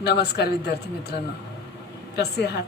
नमस्कार विद्यार्थी मित्रांनो, कसे आहात?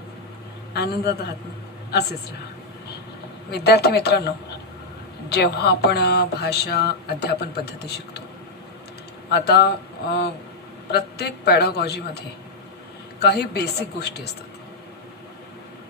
आनंदात आहात ना? असेच राहा. विद्यार्थी मित्रांनो, जेव्हा आपण भाषा अध्यापन पद्धती शिकतो, आता प्रत्येक पॅडागॉजीमध्ये काही बेसिक गोष्टी असतात.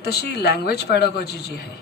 तशी लँग्वेज पॅडागॉजी जी आहे,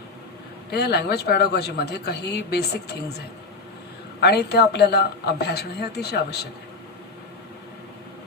त्या लँग्वेज पॅडागॉजीमध्ये काही बेसिक थिंग्स आहेत आणि त्या आपल्याला अभ्यासणं हे अतिशय आवश्यक आहे.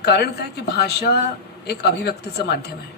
कारण काय की भाषा एक अभिव्यक्तीचं माध्यम आहे.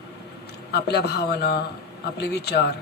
आपल्या भावना, आपले विचार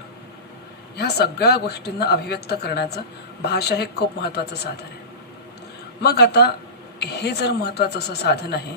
ह्या सगळ्या गोष्टींना अभिव्यक्त करण्याचं भाषा हे खूप महत्त्वाचं साधन आहे. मग आता हे जर महत्त्वाचं असं साधन आहे,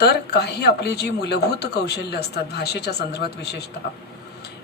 तर काही आपली जी मूलभूत कौशल्य असतात भाषेच्या संदर्भात, विशेषतः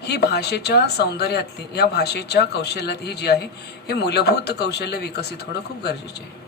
ही भाषेच्या सौंदर्यातली, या भाषेच्या कौशल्यात ही जी आहे, हे मूलभूत कौशल्य विकसित होणं खूप गरजेचे आहे.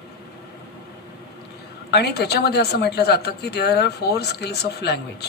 आणि त्याच्यामध्ये असं म्हटलं जातं की there are 4 skills of language.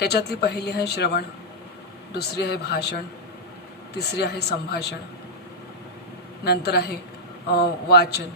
त्याच्यातली पहिली आहे श्रवण, दुसरी आहे भाषण, तिसरी आहे संभाषण, नंतर आहे वाचन.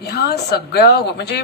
ह्या सगळ्या म्हणजे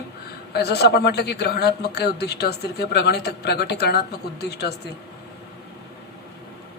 जसं आपण म्हटलं की ग्रहणात्मक काही उद्दिष्ट असतील, काही प्रगटीकरणात्मक उद्दिष्ट असतील.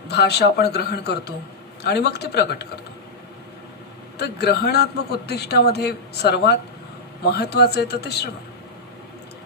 भाषा आपण ग्रहण करतो आणि मग ती प्रगट करतो. तर ग्रहणात्मक उद्दिष्टामध्ये सर्वात महत्त्वाचं आहे तर ते श्रवण.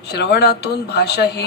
श्रवणातून भाषा ही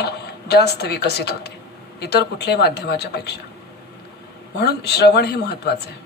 जास्त विकसित होते इतर कुठल्याही माध्यमाच्या पेक्षा. म्हणून श्रवण हे महत्त्वाचं आहे.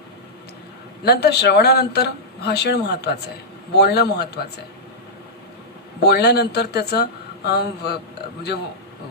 नंतर श्रवणानंतर भाषण महत्त्वाचं आहे, बोलणं महत्त्वाचं आहे. बोलण्यानंतर त्याचं म्हणजे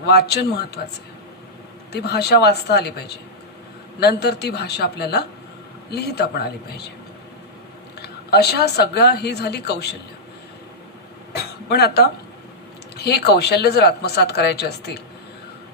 वाचन महत्त्वाचं आहे. ती भाषा वाचता आली पाहिजे. नंतर ती भाषा आपल्याला लिहिता पण आली पाहिजे. अशा सगळ्या ही झाली कौशल्य. पण आता हे कौशल्य जर आत्मसात करायचे असतील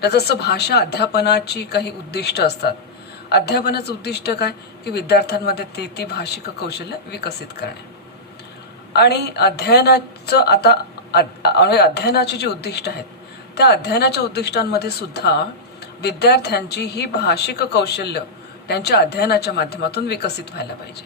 तर जसं भाषा अध्यापनाची काही उद्दिष्ट असतात. अध्यापनाचं उद्दिष्ट काय की विद्यार्थ्यांमध्ये ती भाषिक कौशल्य विकसित करणे. आणि अध्ययनाचं आता अध्ययनाची जी उद्दिष्ट आहेत, त्या अध्ययनाच्या उद्दिष्टांमध्ये सुद्धा विद्यार्थ्यांची ही भाषिक कौशल्य त्यांच्या अध्ययनाच्या माध्यमातून विकसित व्हायला पाहिजे.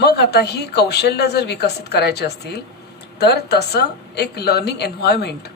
मग आता ही कौशल्य जर विकसित करायची असतील तर तसं एक लर्निंग एन्व्हायरमेंट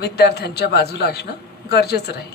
विद्यार्थ्यांच्या बाजूला असणं गरजेचं राहील.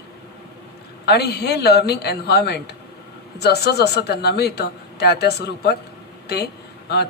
आणि हे लर्निंग एन्व्हायरमेंट जसं जसं त्यांना मिळतं त्या स्वरूपात ते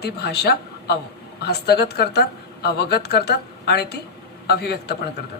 ती भाषा हस्तगत करतात, अवगत करतात आणि ती अभिव्यक्त पण करतात.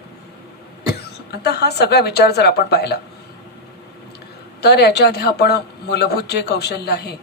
आता हा सगळा विचार जर आपण पाहिला तर याच्या आधी आपण मूलभूत जे कौशल्य आहे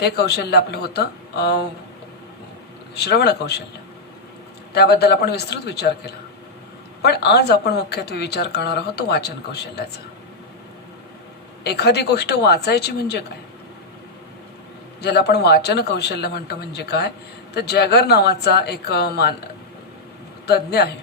ते कौशल्य आपलं होतं श्रवण कौशल्य. त्याबद्दल आपण विस्तृत विचार केला. पण आज आपण मुख्यत्वे विचार करणार आहोत तो वाचन कौशल्याचा. एखादी गोष्ट वाचायची म्हणजे काय, ज्याला आपण वाचन कौशल्य म्हणतो, म्हणजे काय तर जॅगर नावाचा एक तज्ज्ञ आहे.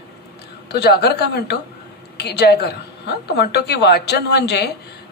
तो जॅगर काय म्हणतो की तो म्हणतो की वाचन म्हणजे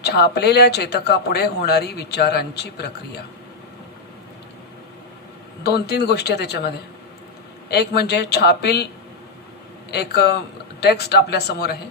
छापलेल्या चेतकापुढे होणारी विचारांची प्रक्रिया. 2-3 गोष्टी आहेत त्याच्यामध्ये. एक म्हणजे छापील एक टेक्स्ट आपल्यासमोर आहे,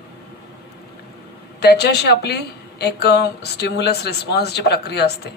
त्याच्याशी आपली एक स्टिम्युलस रिस्पॉन्सची प्रक्रिया असते,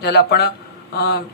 ज्याला आपण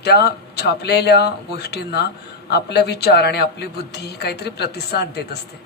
त्या छापलेल्या गोष्टींना आपला विचार आणि आपली बुद्धी काहीतरी प्रतिसाद देत असते.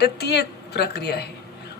तर ती एक प्रक्रिया आहे.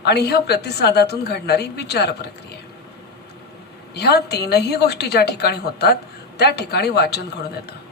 आणि ह्या प्रतिसादातून घडणारी विचार प्रक्रिया. ह्या 3ही गोष्टी ज्या ठिकाणी होतात त्या ठिकाणी वाचन घडून येतं.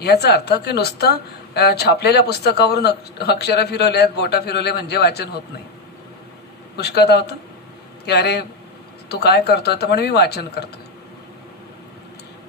ह्याचा अर्थ की नुसतं छापलेल्या पुस्तकावरून अक्षरं फिरवले आहेत, बोटं फिरवले म्हणजे वाचन होत नाही. पुष्कळदा होतं की अरे तू काय करतोय, तर म्हणे मी वाचन करतोय.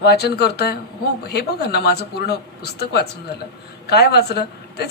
वाचन करतोय, हो हे बघा ना माझं पूर्ण पुस्तक वाचून झालं. काय वाचलं ते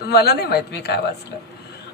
मला नाही माहीत मी काय वाचलं.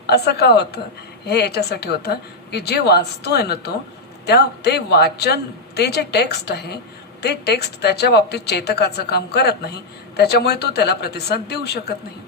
असं का होतं? हे याच्यासाठी होतं की जे वाचतोय ना ते वाचन, ते जे टेक्स्ट आहे ते टेक्स्ट त्याच्या बाबतीत चेतकाचं काम करत नाही. त्याच्यामुळे तो त्याला प्रतिसाद देऊ शकत नाही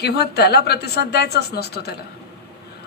किंवा त्याला प्रतिसाद द्यायचाच नसतो त्याला.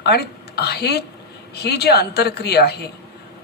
आणि ही जी आंतरक्रिया आहे,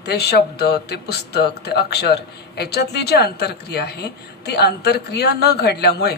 ते शब्द, ते पुस्तक, ते अक्षर, याच्यातली जी आंतरक्रिया आहे ती आंतरक्रिया न घडल्यामुळे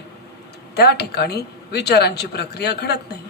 त्या ठिकाणी विचारांची प्रक्रिया घडत नाही.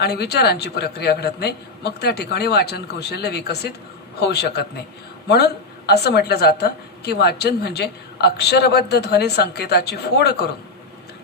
आणि विचारांची प्रक्रिया घडत नाही, मग त्या ठिकाणी वाचन कौशल्य विकसित होऊ शकत नाही. म्हणून असं म्हटलं जातं की वाचन म्हणजे अक्षरबद्ध ध्वनी संकेताची फोड करून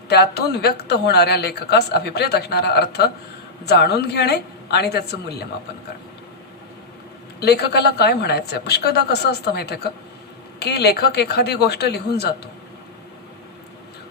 त्यातून व्यक्त होणाऱ्या लेखकास अभिप्रेत असणारा अर्थ जाणून घेणे आणि त्याचं मूल्यमापन करणे. लेखकाला काय म्हणायचंय? पुष्कळदा कसं असतं माहितीये का, की लेखक एखादी गोष्ट लिहून जातो,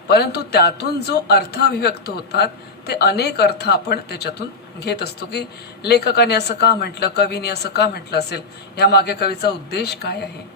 परंतु त्यातून जो अर्थ अभिव्यक्त होतात ते अनेक अर्थ आपण त्याच्यातून घेत असतो, की लेखकाने असं का म्हटलं, कवीने असं का म्हटलं असेल, यामागे कवीचा उद्देश काय आहे,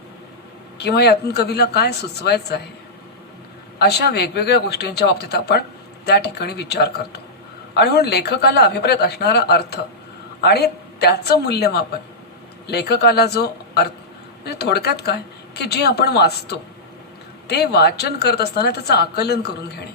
किंवा यातून कवीला काय सुचवायचं आहे. अशा वेगवेगळ्या गोष्टींच्या बाबतीत आपण त्या ठिकाणी विचार करतो. आणि म्हणून लेखकाला अभिप्रेत असणारा अर्थ आणि त्याचं मूल्यमापन, लेखकाला जो अर्थ म्हणजे थोडक्यात काय, की जे आपण वाचतो ते वाचन करत असताना त्याचं आकलन करून घेणे,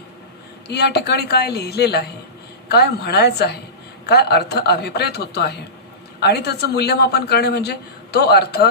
की या ठिकाणी काय लिहिलेलं आहे, काय म्हणायचं आहे, काय अर्थ अभिप्रेत होतो आहे, आणि त्याचं मूल्यमापन करणे म्हणजे तो अर्थ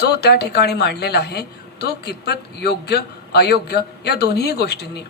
जो त्या ठिकाणी मांडलेला आहे तो कितपत योग्य अयोग्य या दोन्ही गोष्टींनी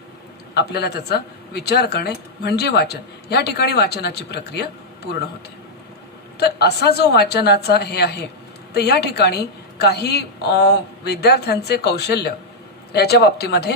आपल्याला त्याचा विचार करणे म्हणजे वाचन. या ठिकाणी वाचनाची प्रक्रिया पूर्ण होते. तर असा जो वाचनाचा हे आहे, तर या ठिकाणी काही विद्यार्थ्यांचे कौशल्य याच्या बाबतीमध्ये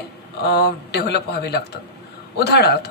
डेव्हलप व्हावे लागतात. उदाहरणार्थ,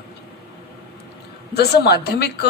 जसं माध्यमिक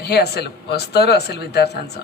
हे असेल, स्तर असेल विद्यार्थ्यांचा,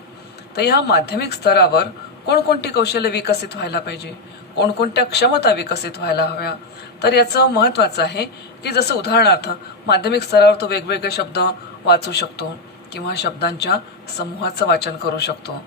तर ह्या माध्यमिक स्तरावर कोणकोणती कौशल्य विकसित व्हायला पाहिजे, कोणकोणत्या क्षमता विकसित व्हायला हव्या, तर याचं महत्त्वाचं आहे, की जसं उदाहरणार्थ माध्यमिक स्तरावर तो वेगवेगळे शब्द वाचू शकतो किंवा शब्दांच्या समूहाचं वाचन करू शकतो.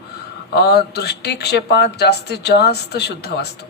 दृष्टिक्षेपात जास्तीत जास्त शुद्ध वाचतो,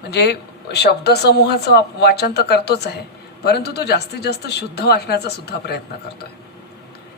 म्हणजे शब्दसमूहाचं वाचन तर करतोच आहे, परंतु तो जास्तीत जास्त शुद्ध वाचण्याचा सुद्धा प्रयत्न करतोय.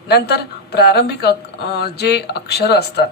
नंतर प्रारंभिक जे अक्षरं असतात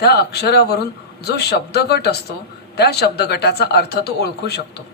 त्या अक्षरावरून जो शब्दगट असतो त्या शब्दगटाचा अर्थ तो ओळखू शकतो,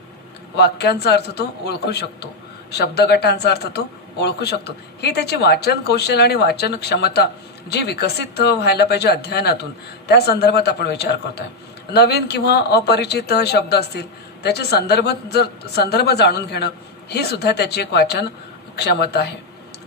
वाक्यांचा अर्थ तो ओळखू शकतो, शब्दगटांचा अर्थ तो ओळखू शकतो. ही त्याची वाचन कौशल्य आणि वाचन क्षमता जी विकसित व्हायला पाहिजे अध्ययनातून, त्या संदर्भात आपण विचार करतोय. नवीन किंवा अपरिचित शब्द असतील त्याचे संदर्भ जाणून घेणं ही सुद्धा त्याची एक वाचन क्षमता आहे.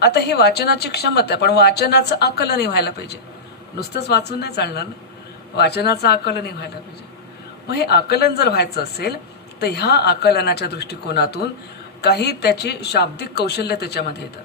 आता ही वाचनाची क्षमता आहे, पण वाचनाचं आकलनही व्हायला पाहिजे. नुसतंच वाचून नाही चालणार ना, वाचनाचं आकलनही व्हायला पाहिजे. मग हे आकलन जर व्हायचं असेल तर ह्या आकलनाच्या दृष्टिकोनातून काही त्याची शाब्दिक कौशल्य त्याच्यामध्ये येतात,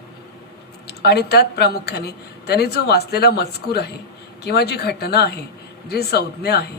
आणि त्यात प्रामुख्याने त्यांनी जो वाचलेला मजकूर आहे किंवा जी घटना आहे, जी संज्ञा आहे,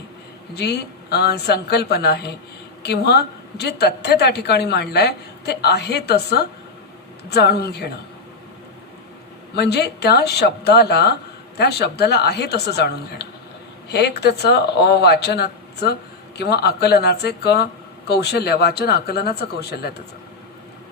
जी संकल्पना आहे किंवा जे तथ्य त्या ठिकाणी मांडलंय ते आहे तसं जाणून घेणं, म्हणजे त्या शब्दाला आहे तसं जाणून घेणं, हे एक त्याचं वाचनाचं किंवा आकलनाचे कौशल्य, वाचन आकलनाचं कौशल्य आहे त्याचं,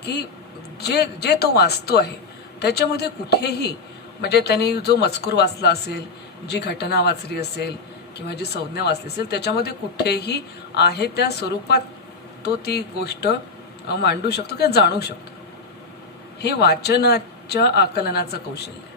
की जे तो वाचतो आहे त्याच्यामध्ये कुठेही, म्हणजे त्यांनी जो मजकूर वाचला असेल, जी घटना वाचली असेल किंवा जी संज्ञा वाचली असेल, त्याच्यामध्ये कुठेही आहे त्या स्वरूपात तो ती गोष्ट मांडू शकतो किंवा जाणू शकतो. हे वाचनाच्या आकलनाचं कौशल्य आहे.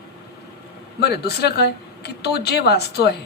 बरं, दुसरं काय, की तो जे वाचतो आहे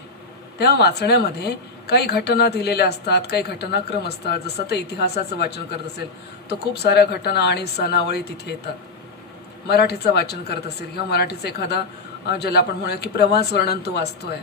त्या वाचण्यामध्ये काही घटना दिलेल्या असतात, काही घटनाक्रम असतात. जसं ते इतिहासाचं वाचन करत असेल तर खूप साऱ्या घटना आणि सणावळी तिथे येतात. मराठीचं वाचन करत असेल किंवा मराठीचं एखादा ज्याला आपण म्हणूया की प्रवास वर्णन तो वाचतोय,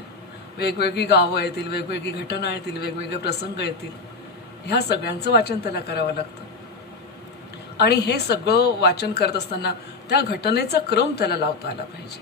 वेगवेगळी गावं येतील, वेगवेगळी घटना येतील, वेगवेगळे प्रसंग येतील, ह्या सगळ्यांचं वाचन त्याला करावं लागतं. आणि हे सगळं वाचन करत असताना त्या घटनेचा क्रम त्याला लावता आला पाहिजे,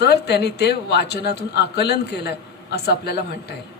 तर त्यांनी ते वाचनातून आकलन केलंय असं आपल्याला म्हणता येईल.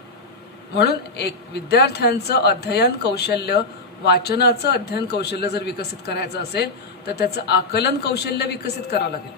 म्हणून एक विद्यार्थ्यांचं अध्ययन कौशल्य, वाचनाचं अध्ययन कौशल्य जर विकसित करायचं असेल तर त्याचं आकलन कौशल्य विकसित करावं लागेल.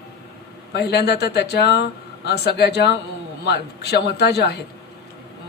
पहिल्यांदा तर त्याच्या सगळ्या ज्या क्षमता ज्या आहेत,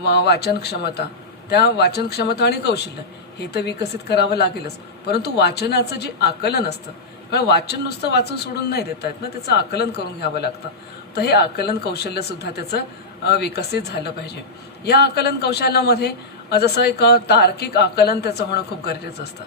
वाचन क्षमता, त्या वाचन क्षमता आणि कौशल्य हे तर विकसित करावं लागेलच, परंतु वाचनाचं जे आकलन असतं, कारण वाचन नुसतं वाचून सोडून नाही देता येत ना, त्याचं आकलन करून घ्यावं लागतं. तर हे आकलन कौशल्यसुद्धा त्याचं विकसित झालं पाहिजे. या आकलन कौशल्यामध्ये जसं एक तार्किक आकलन त्याचं होणं खूप गरजेचं असतं.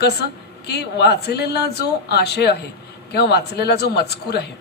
कसं, की वाचलेला जो आशय आहे किंवा वाचलेला जो मजकूर आहे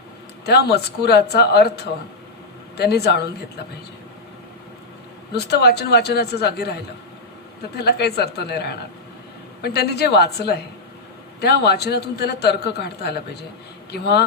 त्या मजकुराचा अर्थ त्यांनी जाणून घेतला पाहिजे. नुसतं वाचनाचं जागी राहिलं तर त्याला काहीच अर्थ नाही राहणार. पण त्यांनी जे वाचलं आहे त्या वाचनातून त्याला तर्क काढता आला पाहिजे, किंवा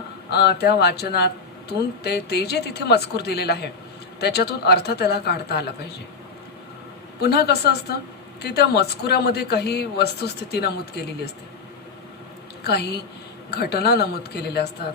त्या वाचनातून ते जे तिथे मजकूर दिलेला आहे त्याच्यातून अर्थ त्याला काढता आला पाहिजे. पुन्हा कसं असतं की त्या मजकुरामध्ये काही वस्तुस्थिती नमूद केलेली असते, काही घटना नमूद केलेल्या असतात,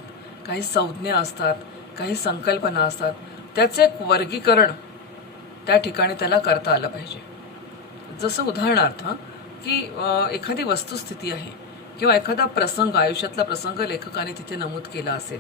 काही संज्ञा असतात, काही संकल्पना असतात. त्याचे एक वर्गीकरण त्या ठिकाणी त्याला करता आलं पाहिजे. जसं उदाहरणार्थ की एखादी वस्तुस्थिती आहे किंवा एखादा प्रसंग, आयुष्यातला प्रसंग लेखकाने तिथे नमूद केला असेल,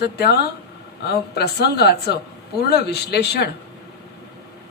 तर त्या प्रसंगाचं पूर्ण विश्लेषण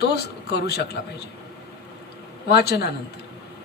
तो करू शकला पाहिजे. वाचनानंतर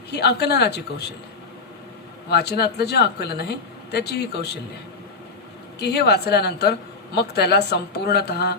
ही आकलनाची कौशल्य, वाचनातलं जे आकलन आहे त्याची ही कौशल्य आहे की हे वाचल्यानंतर मग त्याला संपूर्णतः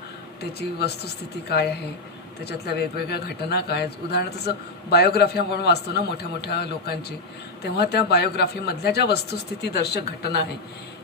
त्याची वस्तुस्थिती काय आहे, त्याच्यातल्या वेगवेगळ्या घटना काय. उदाहरणार्थ जसं बायोग्राफी आपण वाचतो ना मोठ्या मोठ्या लोकांची, तेव्हा त्या बायोग्राफीमधल्या ज्या वस्तुस्थितीदर्शक घटना आहे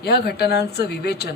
या घटनांचं विवेचन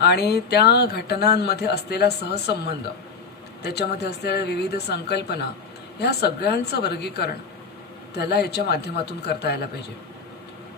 आणि त्या घटनांमध्ये असलेला सहसंबंध, त्याच्यामध्ये असलेल्या विविध संकल्पना, ह्या सगळ्यांचं वर्गीकरण त्याला याच्या माध्यमातून करता यायला पाहिजे.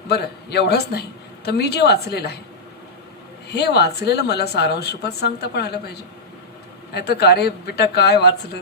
बरं, एवढंच नाही तर मी जे वाचलेलं आहे हे वाचलेलं मला सारांश रूपात सांगता पण आलं पाहिजे. नाही तर का रे बेटा काय वाचलं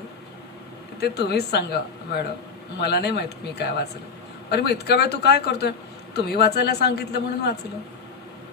ते तुम्हीच सांगा मॅडम, मला नाही माहीत मी काय वाचलं. अरे मग इतका वेळ तू काय करतोय? तुम्ही वाचायला सांगितलं म्हणून वाचलं.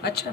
अच्छा,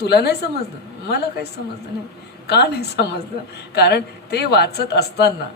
तुला नाही समजलं? मला काहीच समजलं नाही. का नाही समजलं? कारण ते वाचत असताना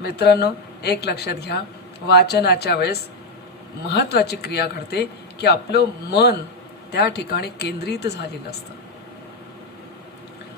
मित्रांनो एक लक्षात घ्या, वाचनाच्या वेळेस महत्त्वाची क्रिया घडते की आपलं मन त्या ठिकाणी केंद्रित झालेलं असतं.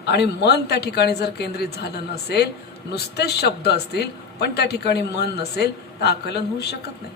आणि मन त्या ठिकाणी जर केंद्रित झालं नसेल, नुसतेच शब्द असतील पण त्या ठिकाणी मन नसेल, तर आकलन होऊ शकत नाही.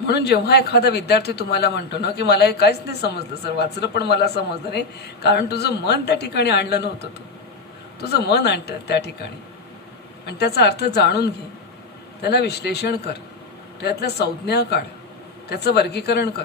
म्हणून जेव्हा एखादा विद्यार्थी तुम्हाला म्हणतो ना की मला हे काहीच नाही समजलं सर, वाचलं पण मला समजलं नाही, कारण तुझं मन त्या ठिकाणी आणलं नव्हतं. तुझं मन आणतं त्या ठिकाणी आणि त्याचा अर्थ जाणून घे, त्याला विश्लेषण कर, त्यातल्या संज्ञा काढ, त्याचं वर्गीकरण कर.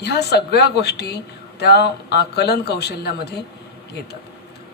ह्या सगळ्या गोष्टी त्या आकलन कौशल्यामध्ये येतात.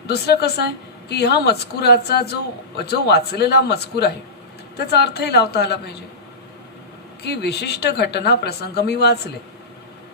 दुसरं कसं आहे की ह्या मजकुराचा जो वाचलेला मजकूर आहे त्याचा अर्थही लावता आला पाहिजे. की विशिष्ट घटना प्रसंग मी वाचले,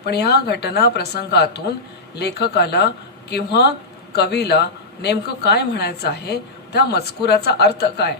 पण ह्या घटना प्रसंगातून लेखकाला किंवा कवीला नेमकं काय म्हणायचं आहे, त्या मजकुराचा अर्थ काय.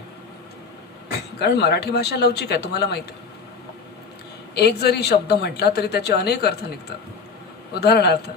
कारण मराठी भाषा लवचिक आहे, तुम्हाला माहिती आहे. एक जरी शब्द म्हटला तरी त्याचे अनेक अर्थ निघतात. उदाहरणार्थ,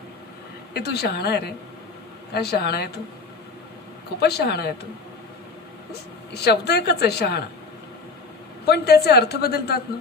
ए तू शहाणा आहे रे, काय शहाणा आहे तू, खूपच शहाणा आहे तू. शब्द एकच आहे शहाणा, पण त्याचे अर्थ बदलतात ना.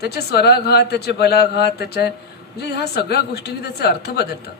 त्याचे स्वराघात, त्याचे बलाघात, म्हणजे ह्या सगळ्या गोष्टींनी त्याचे अर्थ बदलतात.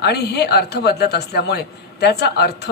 आणि हे अर्थ बदलत असल्यामुळे त्याचा अर्थ,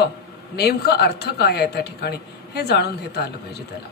नेमका अर्थ काय आहे त्या ठिकाणी हे जाणून घेता आलं पाहिजे त्याला.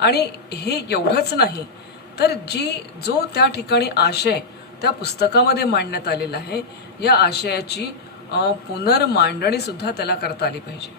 आणि हे एवढंच नाही तर जो त्या ठिकाणी आशय त्या पुस्तकामध्ये मांडण्यात आलेला आहे, या आशयाची पुनर्मांडणी सुद्धा त्याला करता आली पाहिजे.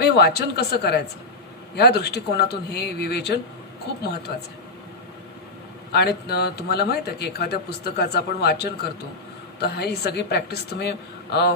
हे वाचन कसं करायचं या दृष्टिकोनातून हे विवेचन खूप महत्त्वाचं आहे. आणि तुम्हाला माहीत आहे की एखाद्या पुस्तकाचं आपण वाचन करतो तर ही सगळी प्रॅक्टिस तुम्ही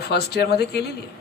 फर्स्ट इयरमध्ये केलेली आहे.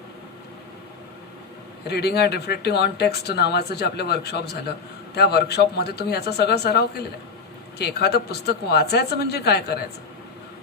Reading and reflecting on text नावाचं जे आपलं वर्कशॉप झालं, त्या वर्कशॉपमध्ये तुम्ही याचा सगळा सराव केलेला आहे की एखादं पुस्तक वाचायचं म्हणजे काय करायचं,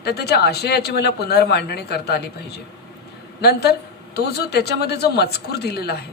तर त्याच्या आशयाची मला पुनर्मांडणी करता आली पाहिजे. नंतर त्याच्यामध्ये जो मजकूर दिलेला आहे,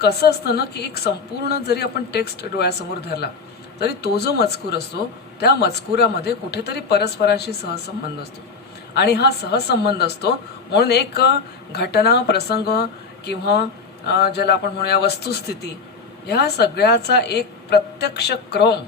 कसं असतं ना की एक संपूर्ण जरी आपण टेक्स्ट डोळ्यासमोर धरला तरी तो जो मजकूर असतो त्या मजकुरामध्ये कुठेतरी परस्परांशी सहसंबंध असतो. आणि हा सहसंबंध असतो म्हणून एक घटना, प्रसंग किंवा ज्याला आपण म्हणूया वस्तुस्थिती, ह्या सगळ्याचा एक प्रत्यक्ष क्रम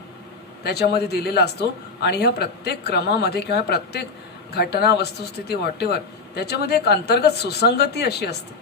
त्याच्यामध्ये दिलेला असतो. आणि ह्या प्रत्येक क्रमामध्ये किंवा प्रत्येक घटना, वस्तुस्थिती, व्हॉटेवर, त्याच्यामध्ये एक अंतर्गत सुसंगती अशी असते.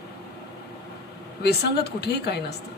विसंगत कुठेही काही नसतं.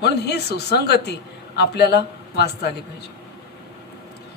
म्हणून ही सुसंगती आपल्याला वाचता आली पाहिजे.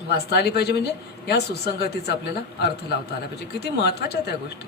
वाचता आली पाहिजे म्हणजे या सुसंगतीचा आपल्याला अर्थ लावता आला पाहिजे. किती महत्त्वाच्या त्या गोष्टी.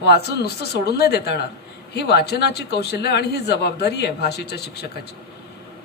वाचून नुसतं सोडून नाही देता येणार. ही वाचनाची कौशल्य आणि ही जबाबदारी आहे भाषेच्या शिक्षकाची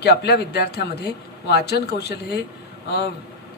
की आपल्या विद्यार्थ्यामध्ये वाचन कौशल्य हे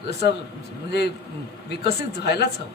असं म्हणजे विकसित व्हायलाच हवं.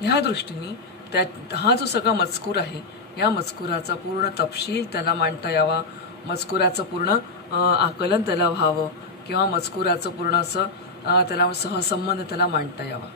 ह्या दृष्टीने हा जो सगळा मजकूर आहे, या मजकुराचा पूर्ण तपशील त्याला मांडता यावा, मजकुराचं पूर्ण आकलन त्याला व्हावं किंवा मजकुराचं पूर्ण असं त्याला सहसंबंध त्याला मांडता यावा.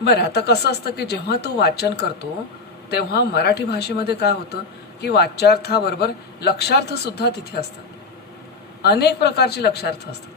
बरं, आता कसं असतं की जेव्हा तो वाचन करतो तेव्हा मराठी भाषेमध्ये काय होतं की वाच्यार्थाबरोबर लक्षार्थसुद्धा तिथे असतात. अनेक प्रकारचे लक्षार्थ असतात.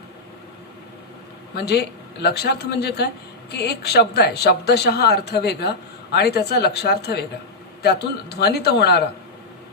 म्हणजे लक्षार्थ म्हणजे काय की एक शब्द आहे, शब्दशः अर्थ वेगळा आणि त्याचा लक्षार्थ वेगळा, त्यातून ध्वनित होणारा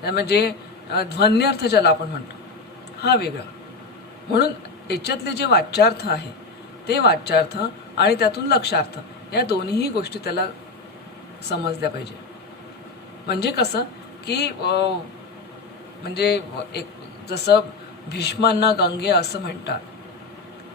म्हणजे ध्वन्यर्थ ज्याला आपण म्हणतो हा वेगळा. म्हणून याच्यातले जे वाच्यार्थ आहे ते वाच्यार्थ आणि त्यातून लक्षार्थ या दोन्हीही गोष्टी त्याला समजल्या पाहिजे. म्हणजे कसं की म्हणजे एक जसं भीष्मांना गंगे असं म्हणतात,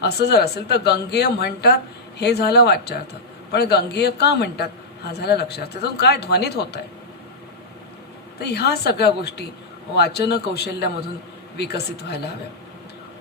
असं जर असेल तर गंगेय म्हणतात हे झालं वाच्यार्थ, पण गंगेय का म्हणतात हा झाला लक्षार्थ. त्यातून काय ध्वनित होत आहे. तर ह्या सगळ्या गोष्टी वाचन कौशल्यामधून विकसित व्हायला हव्या.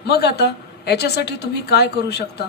मग आता याच्यासाठी तुम्ही काय करू शकता,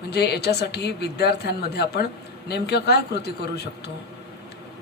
म्हणजे याच्यासाठी विद्यार्थ्यांमध्ये आपण नेमक्या काय कृती करू शकतो.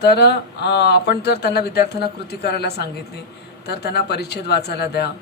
तर आपण जर त्यांना विद्यार्थ्यांना कृती करायला सांगितली तर त्यांना परिच्छेद वाचायला द्या.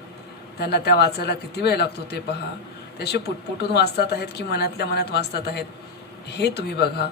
त्यांना त्या वाचायला किती वेळ लागतो ते पहा. त्याशी पुटपुटून वाचतात आहेत की मनातल्या मनात वाचतात आहेत हे तुम्ही बघा.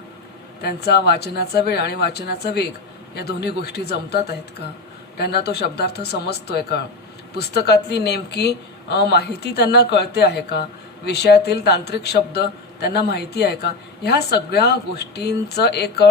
त्यांचा वाचनाचा वेळ आणि वाचनाचा वेग या दोन्ही गोष्टी जमतात आहेत का, त्यांना तो शब्दार्थ समजतोय का, पुस्तकातली नेमकी माहिती त्यांना कळते आहे का, विषयातील तांत्रिक शब्द त्यांना माहिती आहे का. ह्या सगळ्या गोष्टींचं एक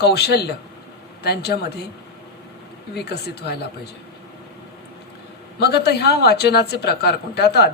कौशल्य त्यांच्यामध्ये विकसित व्हायला पाहिजे. मग आता ह्या वाचनाचे प्रकार कोणते. आता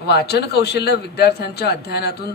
वाचन कौशल्य विद्यार्थ्यांच्या अध्ययनातून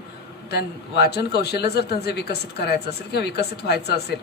वाचन कौशल्य जर त्यांचे विकसित करायचं असेल किंवा विकसित व्हायचं असेल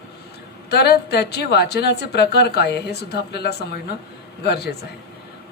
तर त्याचे वाचनाचे प्रकार काय आहे हे सुद्धा आपल्याला समजणं गरजेचं आहे.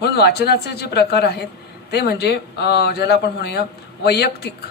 म्हणून वाचनाचे जे प्रकार आहेत ते म्हणजे ज्याला आपण म्हणूया वैयक्तिक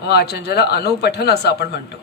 वाचन, ज्याला अनुपठन असं आपण म्हणतो.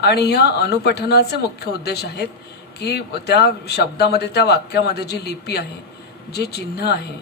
आणि ह्या अनुपठनाचे मुख्य उद्देश आहेत की त्या शब्दामध्ये त्या वाक्यामध्ये जी लिपी आहे, जे चिन्ह आहे,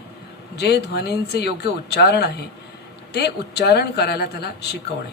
जे ध्वनींचे योग्य उच्चारण आहे ते उच्चारण करायला त्याला शिकवणे.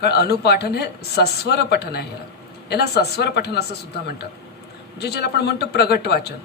कारण अनुपाठन हे सस्वर पठन आहे. याला सस्वर पठन असं सुद्धा म्हणतात. जे ज्याला आपण म्हणतो प्रगट वाचन,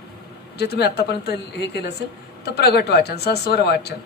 जे तुम्ही आत्तापर्यंत हे केलं असेल तर प्रगट वाचन, सस्वर वाचन.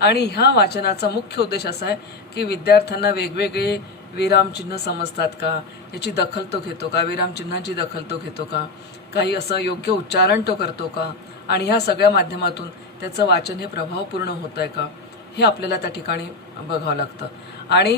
आणि ह्या वाचनाचा मुख्य उद्देश असा आहे की विद्यार्थ्यांना वेगवेगळे विरामचिन्ह समजतात का, याची दखल तो घेतो का, विरामचिन्हांची दखल तो घेतो का, काही असं योग्य उच्चारण तो करतो का, आणि ह्या सगळ्या माध्यमातून त्याचं वाचन हे प्रभावपूर्ण होत आहे का हे आपल्याला त्या ठिकाणी बघावं लागतं. आणि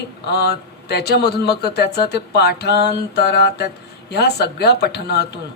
त्याच्यामधून मग त्याचं ते पाठांतरा त्यात ह्या सगळ्या पठणातून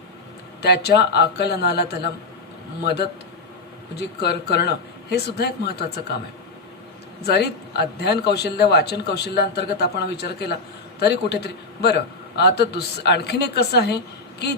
त्याच्या आकलनाला त्याला मदत म्हणजे करणं हे सुद्धा एक महत्त्वाचं काम आहे. जरी अध्ययन कौशल्य वाचन कौशल्याअंतर्गत आपण विचार केला तरी कुठेतरी बरं. आता आणखीन एक कसं आहे की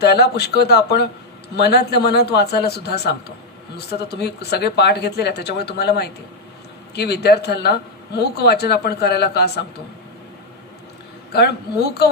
त्याला पुष्कळदा आपण मनातल्या मनात वाचायला सुद्धा सांगतो. नुसतं तर तुम्ही सगळे पाठ घेतलेले आहेत त्याच्यामुळे तुम्हाला माहिती आहे की विद्यार्थ्यांना मूक वाचन आपण करायला का सांगतो. कारण मूक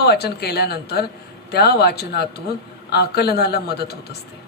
वाचन केल्यानंतर त्या वाचनातून आकलनाला मदत होत असते.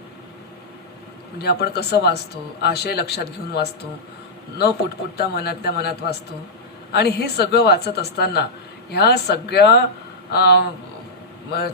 म्हणजे आपण कसं वाचतो, आशय लक्षात घेऊन वाचतो, न पुटपुटता मनातल्या मनात वाचतो. आणि हे सगळं वाचत असताना ह्या सगळ्या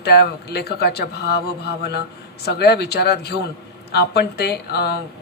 त्या लेखकाच्या भावना सगळ्या विचारात घेऊन आपण ते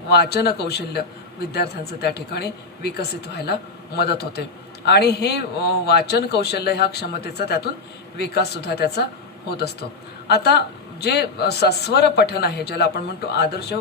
वाचन कौशल्य विद्यार्थ्यांचं त्या ठिकाणी विकसित व्हायला मदत होते. आणि हे वाचन कौशल्य ह्या क्षमतेचा त्यातून विकाससुद्धा त्याचा होत असतो. आता जे सस्वर पठन आहे, ज्याला आपण म्हणतो आदर्श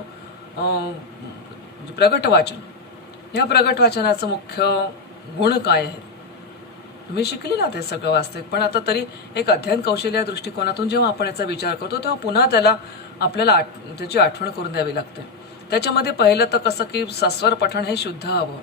प्रगट वाचन, ह्या प्रगट वाचनाचं मुख्य गुण काय आहेत तुम्ही शिकले ना ते सगळं वास्तविक. पण आता तरी एक अध्ययन कौशल्य दृष्टिकोनातून जेव्हा आपण याचा विचार करतो तेव्हा पुन्हा आपल्याला त्याची आठवण करून द्यावी लागते. त्याच्यामध्ये पहिलं तर कसं की सस्वर पठण हे शुद्ध हवं,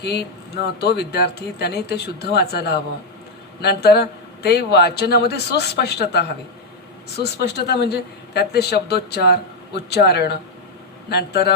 की तो विद्यार्थी त्याने ते शुद्ध वाचायला हवं. नंतर ते वाचनामध्ये सुस्पष्टता हवी. सुस्पष्टता म्हणजे त्यातले शब्दोच्चार, उच्चारण, नंतर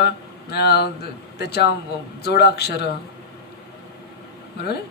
त्याच्या जोडाक्षर, बरोबर आहे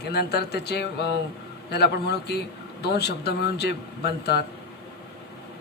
की नंतर त्याचे ज्याला आपण म्हणू की दोन शब्द मिळून जे बनतात,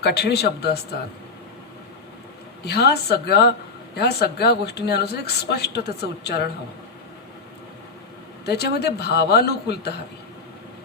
कठीण शब्द असतात, ह्या सगळ्या गोष्टींनी अनुसार एक स्पष्ट त्याचं उच्चारण हवं. त्याच्यामध्ये भावानुकूलता हवी.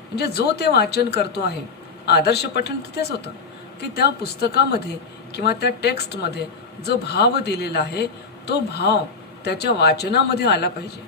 म्हणजे जो ते वाचन करतो आहे, आदर्श पठण तिथेच होतं की त्या पुस्तकामध्ये किंवा त्या टेक्स्टमध्ये जो भाव दिलेला आहे तो भाव त्याच्या वाचनामध्ये आला पाहिजे.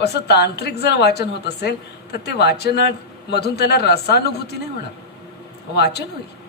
असं तांत्रिक जर वाचन होत असेल तर ते वाचनामधून त्याला रसानुभूती नाही होणार, वाचन होईल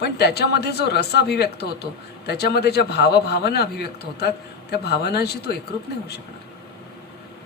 पण त्याच्यामध्ये जो रस अभिव्यक्त होतो, त्याच्यामध्ये ज्या भावभावना अभिव्यक्त होतात त्या भावनांशी तो एकरूप नाही होऊ शकणार.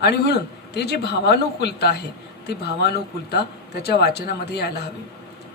आणि म्हणून ती जी भावानुकूलता आहे ती भावानुकूलता त्याच्या वाचनामध्ये यायला हवी.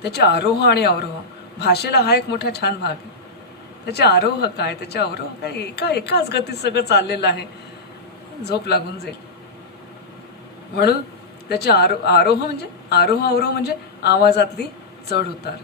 त्याचे आरोह आणि अवरोह, भाषेला हा एक मोठा छान भाग आहे. त्याचे आरोह काय, त्याचे अवरोह काय, एकाच गतीत सगळं चाललेलं आहे, झोप लागून जाईल. म्हणून त्याचे आरोह म्हणजे आरोह अवरोह म्हणजे आवाजातली चढ उतार.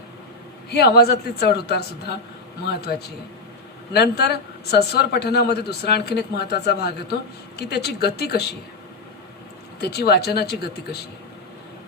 ही आवाजातली चढ उतार सुद्धा महत्त्वाची आहे. नंतर सस्वर पठनामध्ये दुसरा आणखीन एक महत्त्वाचा भाग येतो की त्याची गती कशी आहे, त्याची वाचनाची गती कशी आहे.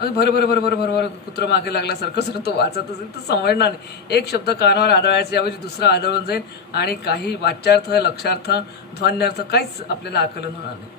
भरभर भरभर भरभर कुत्रं मागे लागल्यासारखं जर तो वाचत असेल तर समजणार नाही. एक शब्द कानावर आदळायच्या ऐवजी दुसरा आदळून जाईल आणि काही वाच्यार्थ, लक्षार्थ, ध्वन्यर्थ काहीच आपल्याला आकलन होणार नाही.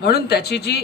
म्हणून त्याची जी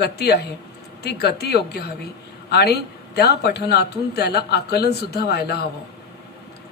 गती आहे ती गती योग्य हवी आणि त्या पठनातून त्याला आकलनसुद्धा व्हायला हवं.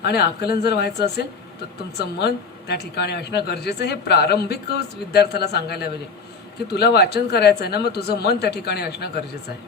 आणि आकलन जर व्हायचं असेल तर तुमचं मन त्या ठिकाणी असणं गरजेचं. हे प्रारंभिक विद्यार्थ्याला सांगायला पाहिजे की तुला वाचन करायचं आहे ना, मग तुझं मन त्या ठिकाणी असणं गरजेचं आहे.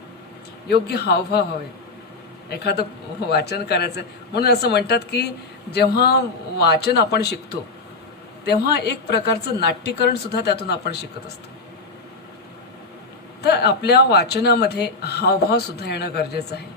योग्य हावभाव हवे एखादं वाचन करायचं आहे. म्हणून असं म्हणतात की जेव्हा वाचन आपण शिकतो तेव्हा एक प्रकारचं नाट्यीकरणसुद्धा त्यातून आपण शिकत असतो. तर आपल्या वाचनामध्ये हावभावसुद्धा येणं गरजेचं आहे.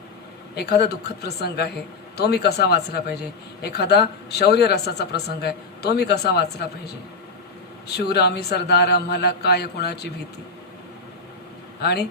एखादा दुःखद प्रसंग आहे तो मी कसा वाचला पाहिजे, एखादा शौर्य रसाचा प्रसंग आहे तो मी कसा वाचला पाहिजे. शूर आम्ही सरदार, आम्हाला काय कोणाची भीती, आणि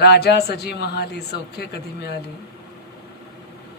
राजा सजी महाली, सौख्य कधी मिळाली,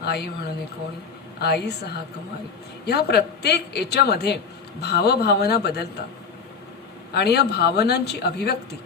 आई म्हणून कोणी, आई सहा कमाली. या प्रत्येक याच्यामध्ये भावभावना बदलतात आणि या भावनांची अभिव्यक्ती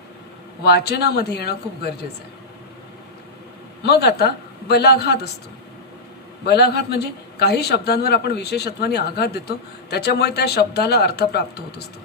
वाचनामध्ये येणं खूप गरजेचं आहे. मग आता बलाघात असतो. बलाघात म्हणजे काही शब्दांवर आपण विशेषत्वाने आघात देतो, त्याच्यामुळे त्या शब्दाला अर्थ प्राप्त होत असतो.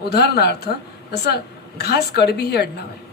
उदाहरणार्थ जसं घास कडबी हे आडनाव आहे,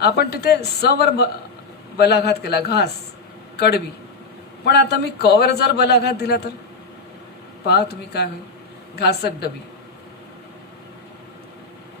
आपण तिथे स वर बलाघात केला, घास कडबी. पण आता मी क वर जर बलाघात दिला तर पहा तुम्ही काय होईल, घासक डबी.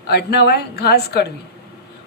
आडनाव आहे घास कडवी.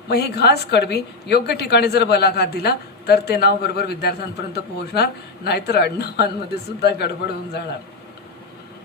मग ही घास कडवी योग्य ठिकाणी जर बलाघात दिला तर ते नाव बरोबर विद्यार्थ्यांपर्यंत पोहोचणार, नाहीतर आडनावांमध्ये सुद्धा गडबड होऊन जाणार.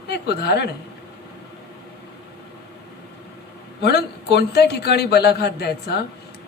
एक उदाहरण आहे. म्हणून कोणत्या ठिकाणी बलाघात द्यायचा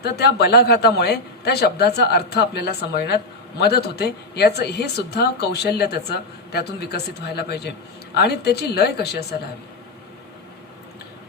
तर त्या बलाघातामुळे त्या शब्दाचा अर्थ आपल्याला समजण्यात मदत होते. याचं हे सुद्धा कौशल्य त्याचं त्यातून विकसित व्हायला पाहिजे. आणि त्याची लय कशी असायला हवी.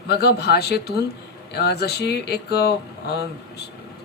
बघा, भाषेतून जशी एक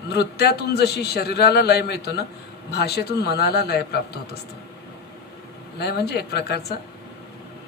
नृत्यातून जशी शरीराला लय मिळतो ना, भाषेतून मनाला लय प्राप्त होत असतं. लय म्हणजे एक प्रकारचा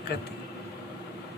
गती.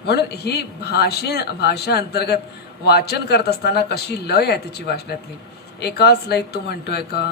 म्हणून ही भाषा अंतर्गत वाचन करत असताना कशी लय आहे त्याची वाचण्यातली, एकाच लयीत तो म्हणतोय का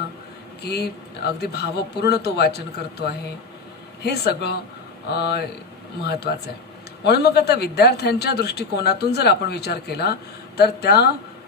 की अगदी भावपूर्ण तो वाचन करतो आहे, हे सगळं महत्त्वाचं आहे. म्हणून मग आता विद्यार्थ्यांच्या दृष्टिकोनातून जर आपण विचार केला तर त्या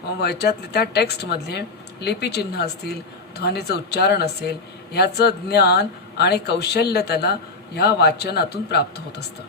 वयाच्यातले त्या टेक्स्टमधले लिपीचिन्ह असतील, ध्वनीचं उच्चारण असेल, ह्याचं ज्ञान आणि कौशल्य त्याला ह्या वाचनातून प्राप्त होत असतं.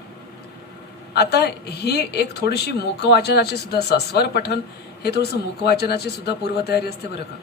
आता ही एक थोडीशी मूकवाचनाची सुद्धा, सस्वर पठन हे थोडंसं मूकवाचनाची सुद्धा पूर्वतयारी असते बरं का.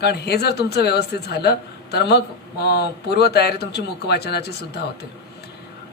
कारण हे जर तुमचं व्यवस्थित झालं तर मग पूर्वतयारी तुमची मूकवाचनाची सुद्धा होते.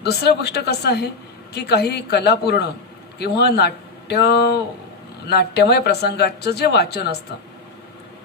दुसरं गोष्ट कसं आहे की काही कलापूर्ण किंवा नाट्यमय प्रसंगाचं जे वाचन असतं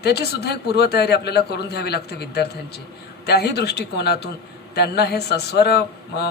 त्याची सुद्धा एक पूर्वतयारी आपल्याला करून घ्यावी लागते विद्यार्थ्यांची. त्याही दृष्टिकोनातून त्यांना हे सस्वर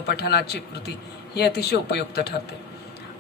पठनाची कृती ही अतिशय उपयुक्त ठरते.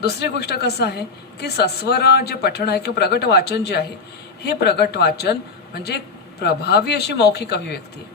दुसरी गोष्ट कसं आहे की सस्वर जे पठण आहे किंवा प्रगट वाचन जे आहे, हे प्रगट वाचन म्हणजे एक प्रभावी अशी मौखिक अभिव्यक्ती आहे.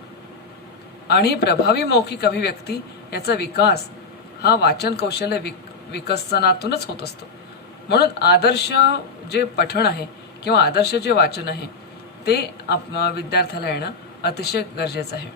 आणि प्रभावी मौखिक अभिव्यक्ती याचा विकास हा वाचन कौशल्य विकसनातूनच होत असतो. म्हणून आदर्श जे पठण आहे किंवा आदर्श जे वाचन आहे ते विद्यार्थ्याला येणं अतिशय गरजेचं आहे.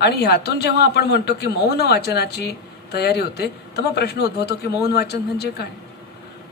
आणि ह्यातून जेव्हा आपण म्हणतो की मौन वाचनाची तयारी होते तर मग प्रश्न उद्भवतो की मौन वाचन म्हणजे काय.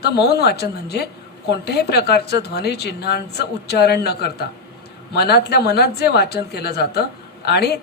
तर मौन वाचन म्हणजे कोणत्याही प्रकारचं ध्वनिचिन्हांचं उच्चारण न करता मनातल्या मनात जे वाचन केलं जातं, आणि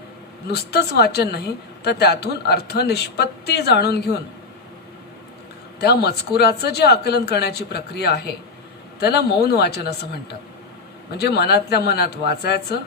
नुसतंच वाचन नाही तर त्यातून अर्थनिष्पत्ती जाणून घेऊन त्या मजकुराचं जे आकलन करण्याची प्रक्रिया आहे त्याला मौन वाचन असं म्हणतात. म्हणजे मनातल्या मनात वाचायचं,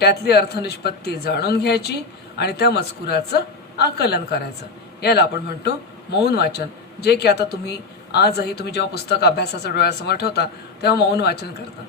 त्यातली अर्थनिष्पत्ती जाणून घ्यायची आणि त्या मजकुराचं आकलन करायचं, याला आपण म्हणतो मौन वाचन. जे की आता तुम्ही आजही तुम्ही जेव्हा पुस्तक अभ्यासाचं डोळ्यासमोर ठेवता तेव्हा मौन वाचन करता,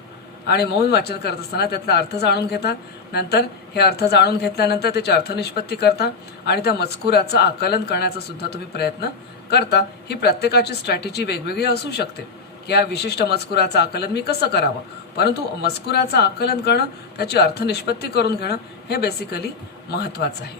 आणि मौन वाचन करत असताना त्यातला अर्थ जाणून घेता, नंतर हे अर्थ जाणून घेतल्यानंतर त्याची अर्थनिष्पत्ती करता आणि त्या मजकुराचं आकलन करण्याचा सुद्धा तुम्ही प्रयत्न करता. ही प्रत्येकाची स्ट्रॅटेजी वेगवेगळी असू शकते की या विशिष्ट मजकुराचं आकलन मी कसं करावं, परंतु मजकुराचं आकलन करणं, त्याची अर्थनिष्पत्ती करून घेणं हे बेसिकली महत्त्वाचं आहे.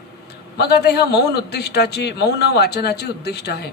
मग आता ह्या मौन वाचनाची उद्दिष्ट आहे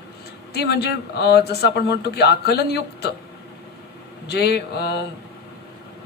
ती म्हणजे जसं आपण म्हणतो की आकलनयुक्त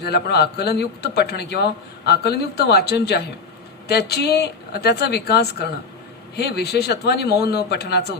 ज्याला आपण आकलनयुक्त पठण किंवा आकलनयुक्त वाचन जे आहे त्याचा विकास करणं हे विशेषत्वाने मौन पठणाचं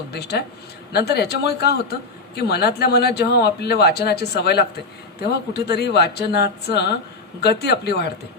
उद्दिष्ट आहे. नंतर याच्यामुळे काय होतं की मनातल्या मनात जेव्हा आपल्याला वाचनाची सवय लागते तेव्हा कुठेतरी वाचनाचं गती आपली वाढते,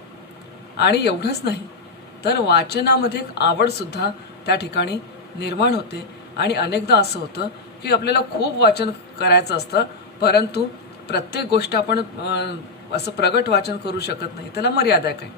आणि एवढंच नाही तर वाचनामध्ये एक आवडसुद्धा त्या ठिकाणी निर्माण होते. आणि अनेकदा असं होतं की आपल्याला खूप वाचन करायचं असतं, परंतु प्रत्येक गोष्ट आपण असं प्रगट वाचन करू शकत नाही, त्याला मर्यादा आहे.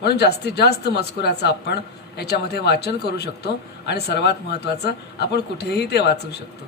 म्हणून जास्तीत जास्त मजकुराचं आपण याच्यामध्ये वाचन करू शकतो, आणि सर्वात महत्त्वाचं आपण कुठेही ते वाचू शकतो.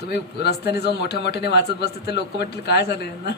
तुम्ही रस्त्याने जाऊन मोठ्या मोठ्याने वाचत बसते तर लोक म्हणतील काय झाले ना,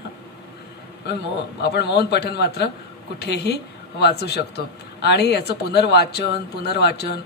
पण आपण मौन पठण मात्र कुठेही वाचू शकतो. आणि याचं पुनर्वाचन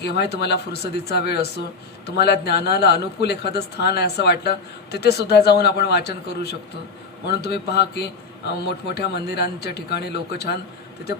केव्हाही तुम्हाला फुरसतीचा वेळ असो, तुम्हाला ज्ञानाला अनुकूल एखादं स्थान आहे असं वाटलं तिथे सुद्धा जाऊन आपण वाचन करू शकतो. म्हणून तुम्ही पहा की मोठमोठ्या मंदिरांच्या ठिकाणी लोक छान तिथे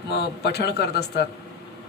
पठण करत असतात,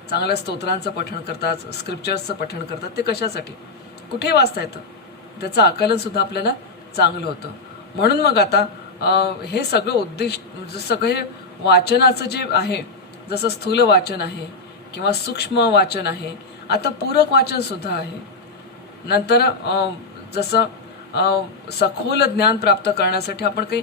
चांगल्या स्तोत्रांचं पठण करतात, स्क्रिप्चर्सचं पठण करतात. ते कशासाठी? कुठेही वाचता येतं, त्याचं आकलनसुद्धा आपल्याला चांगलं होतं. म्हणून मग आता हे सगळं सगळे वाचनाचं जे आहे, जसं स्थूल वाचन आहे किंवा सूक्ष्म वाचन आहे, आता पूरक वाचनसुद्धा आहे. नंतर जसं सखोल ज्ञान प्राप्त करण्यासाठी आपण काही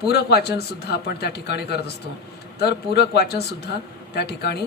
पूरक वाचनसुद्धा आपण त्या ठिकाणी करत असतो. तर पूरक वाचनसुद्धा त्या ठिकाणी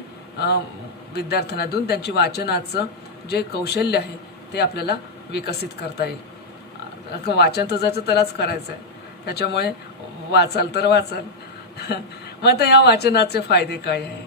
विद्यार्थ्यांना देऊन त्यांची वाचनाचं जे कौशल्य आहे ते आपल्याला विकसित करता येईल. वाचन तर जायचं त्यालाच करायचं आहे, त्याच्यामुळे वाचाल तर वाचाल. मग आता या वाचनाचे फायदे काय आहे?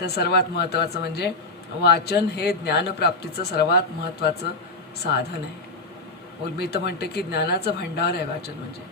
तर सर्वात महत्त्वाचं म्हणजे वाचन हे ज्ञानप्राप्तीचं सर्वात महत्त्वाचं साधन आहे. मी तर म्हणते की ज्ञानाचं भांडार आहे वाचन म्हणजे.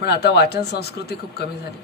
पण आता वाचन संस्कृती खूप कमी झाली.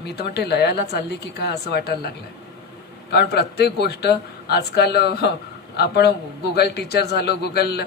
मी तर म्हणते लयाला चालली की काय असं वाटायला लागलं आहे. कारण प्रत्येक गोष्ट आजकाल आपण गुगल टीचर झालो, गुगल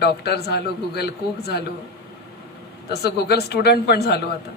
डॉक्टर झालो, गुगल कुक झालो, तसं गुगल स्टुडंट पण झालो. आता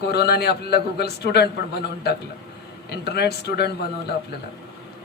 कोरोनाने आपल्याला गुगल स्टुडंट पण बनवून टाकलं, इंटरनेट स्टुडंट बनवलं आपल्याला.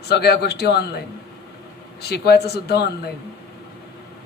सगळ्या गोष्टी ऑनलाईन, शिकवायचं सुद्धा ऑनलाईन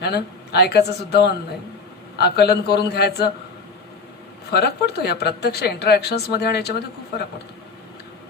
है ना, ऐकायचं सुद्धा ऑनलाईन, आकलन करून घ्यायचं. फरक पडतो या प्रत्यक्ष इंटरॅक्शन्समध्ये आणि याच्यामध्ये खूप फरक पडतो.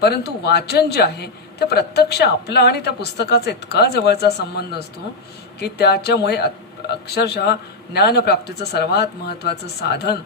परंतु वाचन जे आहे ते प्रत्यक्ष आपला आणि त्या पुस्तकाचा इतका जवळचा संबंध असतो की त्याच्यामुळे अक्षरशः ज्ञानप्राप्तीचं सर्वात महत्त्वाचं साधन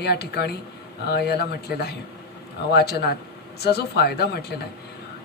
या ठिकाणी याला म्हटलेलं आहे, वाचनाचा जो फायदा म्हटलेला आहे.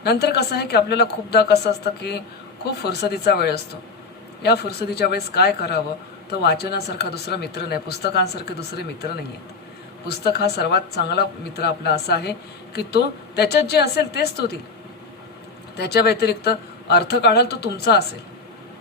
नंतर कसं आहे की आपल्याला खूपदा कसं असतं की खूप फुरसतीचा वेळ असतो. या फुरसतीच्या वेळेस काय करावं, तर वाचनासारखा दुसरा मित्र नाही, पुस्तकांसारखे दुसरे मित्र नाही आहेत. पुस्तक हा सर्वात चांगला मित्र आपला असा आहे की तो त्याच्यात जे असेल तेच तो देईल. त्याच्या व्यतिरिक्त अर्थ काढाल तो तुमचा असेल,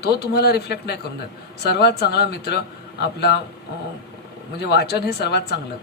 तो तुम्हाला रिफ्लेक्ट नाही करून देत. सर्वात चांगला मित्र आपला म्हणजे वाचन हे सर्वात चांगलं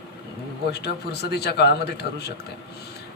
गोष्ट फुरसतीच्या काळामध्ये ठरू शकते.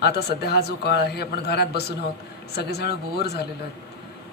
आता सध्या हा जो काळ आहे, आपण घरात बसून आहोत, सगळेजण बोर झालेलो आहेत.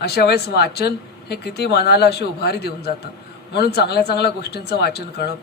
अशा वेळेस वाचन हे किती मनाला अशी उभारी देऊन जातं. म्हणून चांगल्या चांगल्या गोष्टींचं वाचन करणं,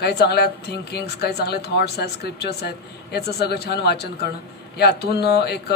काही चांगल्या थिंकिंग्स, काही चांगले थॉट्स आहेत, स्क्रिप्चर्स आहेत, याचं सगळं छान वाचन करणं, यातून एक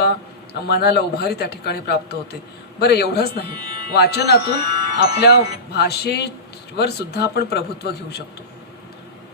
मनाला उभारी त्या ठिकाणी प्राप्त होते. बरं, एवढंच नाही, वाचनातून आपल्या भाषेवर सुद्धा आपण प्रभुत्व घेऊ शकतो,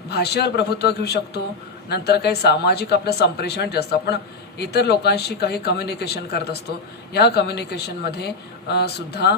भाषेवर प्रभुत्व घेऊ शकतो. नंतर काही सामाजिक आपलं संप्रेषण जे असतं, आपण इतर लोकांशी काही कम्युनिकेशन करत असतो, या कम्युनिकेशनमध्ये सुद्धा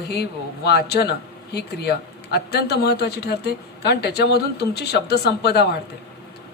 ही वाचन ही क्रिया अत्यंत महत्त्वाची ठरते. कारण त्याच्यामधून तुमची शब्दसंपदा वाढते,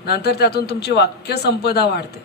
नंतर त्यातून तुमची वाक्यसंपदा वाढते.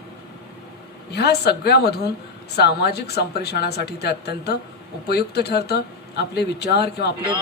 ह्या सगळ्यामधून सामाजिक संप्रेषणासाठी ते अत्यंत उपयुक्त ठरतं. आपले विचार किंवा आपले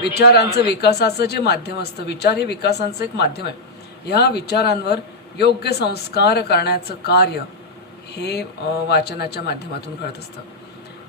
विचारांचं विकासाचं जे माध्यम असतं, विचार हे विकासांचं एक माध्यम आहे. ह्या विचारांवर योग्य संस्कार करण्याचं कार्य हे वाचनाच्या माध्यमातून घडत असतं.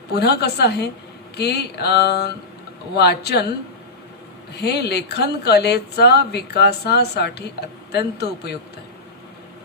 पुन्हा कसं आहे की वाचन हे लेखन कलेचा विकासासाठी अत्यंत उपयुक्त आहे.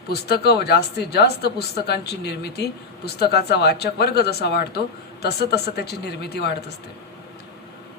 पुस्तकं, जास्तीत जास्त पुस्तकांची निर्मिती, पुस्तकाचा वाचक वर्ग जसा वाढतो तसं तसं त्याची निर्मिती वाढत असते.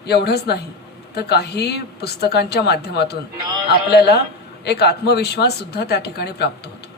एवढंच नाही तर काही पुस्तकांच्या माध्यमातून आपल्याला एक आत्मविश्वाससुद्धा त्या ठिकाणी प्राप्त होतो.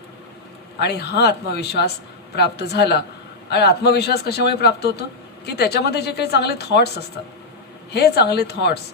आणि हा आत्मविश्वास प्राप्त झाला, आणि आत्मविश्वास कशामुळे प्राप्त होतो की त्याच्यामध्ये जे काही चांगले थॉट्स असतात, हे चांगले थॉट्स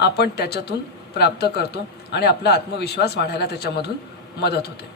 आपण त्याच्यातून प्राप्त करतो आणि आपला आत्मविश्वास वाढायला त्याच्यामधून मदत होते.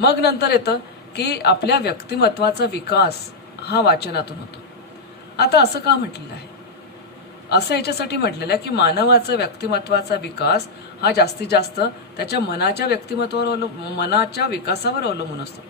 मग नंतर येतं की आपल्या व्यक्तिमत्वाचा विकास हा वाचनातून होतो. आता असं का म्हटलेलं आहे? असं याच्यासाठी म्हटलेलं आहे की मानवाचा व्यक्तिमत्वाचा विकास हा जास्तीत जास्त त्याच्या मनाच्या विकासावर अवलंबून असतो.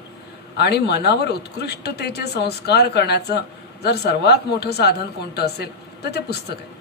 आणि मनावर उत्कृष्टतेचे संस्कार करण्याचं जर सर्वात मोठं साधन कोणतं असेल तर ते पुस्तक आहे.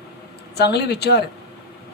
चांगले विचार आहेत,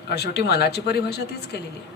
कारण शेवटी मनाची परिभाषा तीच केलेली आहे.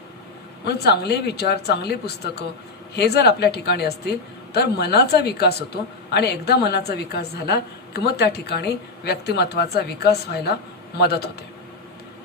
म्हणून चांगले विचार, चांगली पुस्तकं हे जर आपल्या ठिकाणी असतील तर मनाचा विकास होतो. आणि एकदा मनाचा विकास झाला की मग त्या ठिकाणी व्यक्तिमत्वाचा विकास व्हायला मदत होते.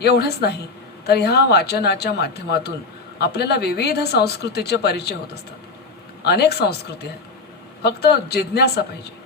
एवढंच नाही तर ह्या वाचनाच्या माध्यमातून आपल्याला विविध संस्कृतीचे परिचय होत असतात. अनेक संस्कृती आहेत, फक्त जिज्ञासा पाहिजे.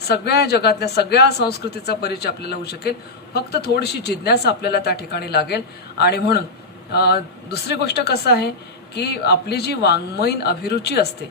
सगळ्या जगातल्या सगळ्या संस्कृतीचा परिचय आपल्याला होऊ शकेल, फक्त थोडीशी जिज्ञासा आपल्याला त्या ठिकाणी लागेल. आणि म्हणून दुसरी गोष्ट कसं आहे की आपली जी वाङ्मयीन अभिरुची असते,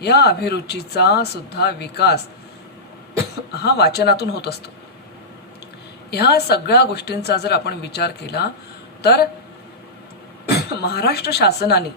या अभिरुचीचा सुद्धा विकास हा वाचनातून होत असतो. ह्या सगळ्या गोष्टींचा जर आपण विचार केला तर महाराष्ट्र शासनाने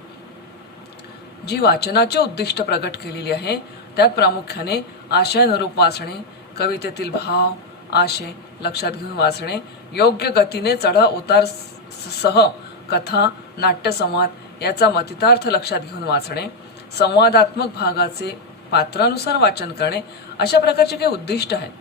जी वाचनाचे उद्दिष्ट प्रगट केलेली आहे त्यात प्रामुख्याने आशयानुरूप वाचणे, कवितेतील भाव आशय लक्षात घेऊन वाचणे, योग्य गतीने चढा उतार सह कथा नाट्यसंवाद याचा मतितार्थ लक्षात घेऊन वाचणे, संवादात्मक भागाचे पात्रानुसार वाचन करणे, अशा प्रकारचे काही उद्दिष्ट आहेत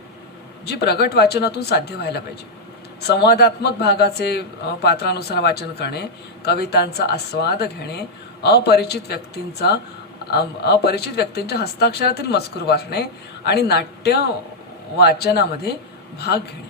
जी प्रगट वाचनातून साध्य व्हायला पाहिजे. संवादात्मक भागाचे पात्रानुसार वाचन करणे, कवितांचा आस्वाद घेणे, अपरिचित व्यक्तींच्या हस्ताक्षरातील मजकूर वाचणे आणि नाट्य वाचनामध्ये भाग घेणे,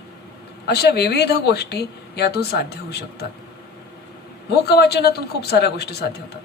अशा विविध गोष्टी यातून साध्य होऊ शकतात. मूक वाचनातून खूप साऱ्या गोष्टी साध्य होतात.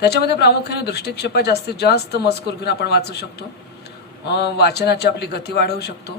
त्याच्यामध्ये प्रामुख्याने दृष्टिक्षेपात जास्तीत जास्त मजकूर घेऊन आपण वाचू शकतो. वाचनाची आपली गती वाढवू शकतो.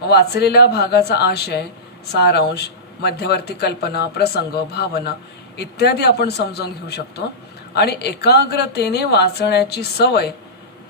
वाचलेल्या भागाचा आशय, सारांश, मध्यवर्ती कल्पना, प्रसंग, भावना इत्यादी आपण समजून घेऊ शकतो. आणि एकाग्रतेने वाचण्याची सवय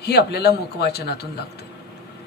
ही आपल्याला मूकवाचनातून लागते.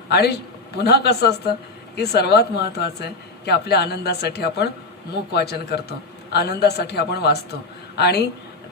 आणि पुन्हा कसं असतं की सर्वात महत्त्वाचं आहे की आपल्या आनंदासाठी आपण मूक वाचन करतो, आनंदासाठी आपण वाचतो. आणि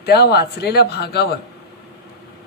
त्या वाचलेल्या भागावर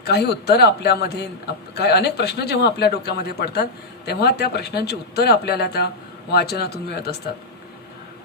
काही उत्तरं आपल्यामध्ये, काही अनेक प्रश्न जेव्हा आपल्या डोक्यामध्ये पडतात तेव्हा त्या प्रश्नांची उत्तरं आपल्याला त्या वाचनातून मिळत असतात.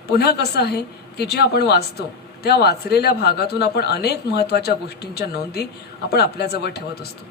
पुन्हा कसं आहे की जे आपण वाचतो त्या वाचलेल्या भागातून आपण अनेक महत्त्वाच्या गोष्टींच्या नोंदी आपण आपल्याजवळ ठेवत असतो.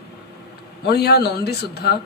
म्हणून ह्या नोंदीसुद्धा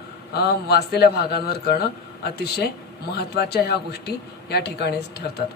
वाचलेल्या भागांवर करणं अतिशय महत्त्वाच्या ह्या गोष्टी या ठिकाणी ठरतात.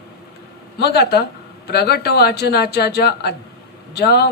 मग आता प्रगट वाचनाच्या ज्या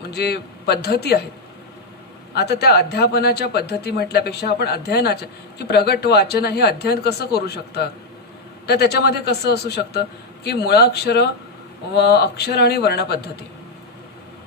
म्हणजे पद्धती आहेत, आता त्या अध्यापनाच्या पद्धती म्हटल्यापेक्षा आपण अध्ययनाच्या की प्रगट वाचन हे अध्ययन कसं करू शकतात, तर त्याच्यामध्ये कसं असू शकतं की मुळाक्षर व अक्षर आणि वर्णपद्धती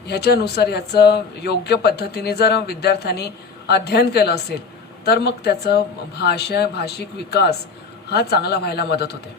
ह्याच्यानुसार ह्याचं योग्य पद्धतीने जर विद्यार्थ्यांनी अध्ययन केलं असेल तर मग त्याचं भाषिक विकास हा चांगला व्हायला मदत होते.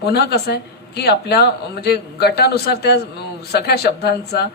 पुन्हा कसं आहे की आपल्या म्हणजे गटानुसार त्या सगळ्या शब्दांचा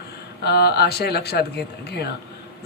आशय लक्षात घेणं,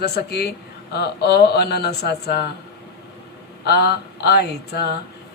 जसं की अननसाचा, आईचा,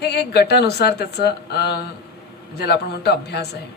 हे एक गटानुसार त्याचं ज्याला आपण म्हणतो अभ्यास आहे.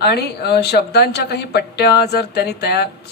आणि शब्दांच्या काही पट्ट्या जर त्यांनी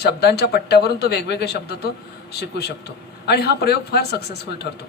शब्दांच्या पट्ट्यावरून तो वेगवेगळे शब्द तो शिकू शकतो. आणि हा प्रयोग फार सक्सेसफुल ठरतो.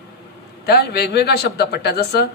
त्या वेगवेगळ्या शब्दपट्ट्या, जसं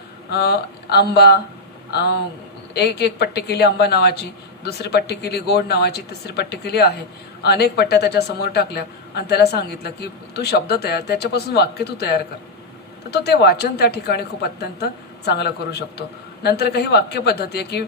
आंबा, एक पट्टी केली आंबा नावाची, दुसरी पट्टी केली गोड नावाची, तिसरी पट्टी केली आहे, अनेक पट्ट्या त्याच्या समोर टाकल्या आणि त्याला सांगितलं की तू शब्द त्याच्यापासून वाक्य तू तयार कर, तर तो ते वाचन त्या ठिकाणी खूप अत्यंत चांगलं करू शकतो. नंतर काही वाक्यपद्धती आहे की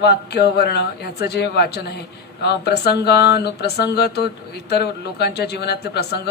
वाक्य वर्ण ह्याचं जे वाचन आहे, प्रसंग तो इतर लोकांच्या जीवनातले प्रसंग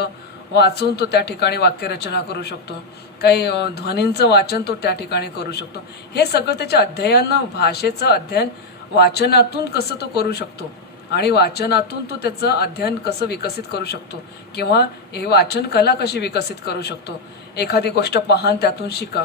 वाचून तो त्या ठिकाणी वाक्यरचना करू शकतो. काही ध्वनींचं वाचन तो त्या ठिकाणी करू शकतो. हे सगळं त्याचे अध्ययन, भाषेचं अध्ययन वाचनातून कसं तो करू शकतो आणि वाचनातून तो त्याचं अध्ययन कसं विकसित करू शकतो किंवा हे वाचन कला कशी विकसित करू शकतो. एखादी गोष्ट पहा त्यातून शिका,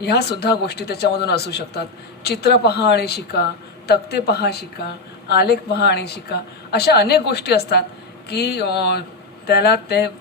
ह्या सुद्धा गोष्टी त्याच्यामधून असू शकतात. चित्र पहा आणि शिका, तक्ते पहा शिका, आलेख पहा आणि शिका, अशा अनेक गोष्टी असतात की त्याला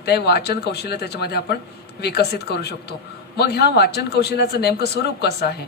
ते वाचन कौशल्य त्याच्यामध्ये आपण विकसित करू शकतो. मग ह्या वाचन कौशल्याचं नेमकं स्वरूप कसं आहे,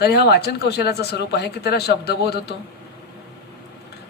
तर ह्या वाचन कौशल्याचं स्वरूप आहे की त्याला शब्दबोध होतो,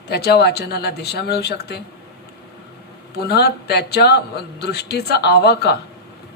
त्याच्या वाचनाला दिशा मिळू शकते, पुन्हा त्याच्या दृष्टीचा आवाका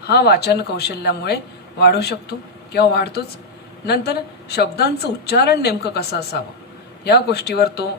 हा वाचन कौशल्यामुळे वाढू शकतो किंवा वाढतोच. नंतर शब्दांचं उच्चारण नेमकं कसं असावं या गोष्टीवर तो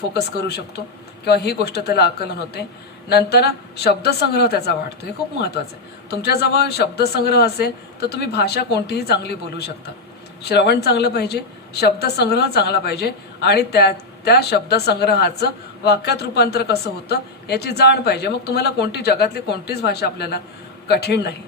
फोकस करू शकतो किंवा ही गोष्ट त्याला आकलन होते. नंतर शब्दसंग्रह त्याचा वाढतो, हे खूप महत्त्वाचं आहे. तुमच्याजवळ शब्दसंग्रह असेल तर तुम्ही भाषा कोणतीही चांगली बोलू शकता. श्रवण चांगलं पाहिजे, शब्दसंग्रह चांगला पाहिजे आणि त्या शब्दसंग्रहाचं वाक्यात रूपांतर कसं होतं याची जाण पाहिजे. मग तुम्हाला जगातली कोणतीच भाषा आपल्याला कठीण नाही.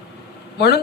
म्हणून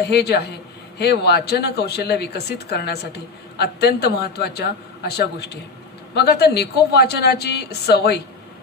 हे जे आहे हे वाचन कौशल्य विकसित करण्यासाठी अत्यंत महत्त्वाच्या अशा गोष्टी आहेत. मग आता निकोप वाचनाची सवय,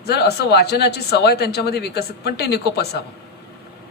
जर असं वाचनाची सवय त्यांच्यामध्ये विकसित, पण ते निकोप असावं.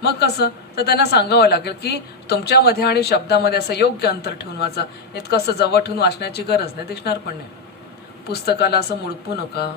मग कसं, तर त्यांना सांगावं लागेल की तुमच्यामध्ये आणि शब्दामध्ये असं योग्य अंतर ठेवून वाचा. इतकं असं जवळ ठेवून वाचण्याची गरज नाही, दिसणार पण नाही. पुस्तकाला असं मुडपू नका,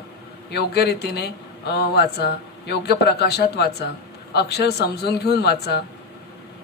योग्य रीतीने वाचा, योग्य प्रकाशात वाचा, अक्षर समजून घेऊन वाचा.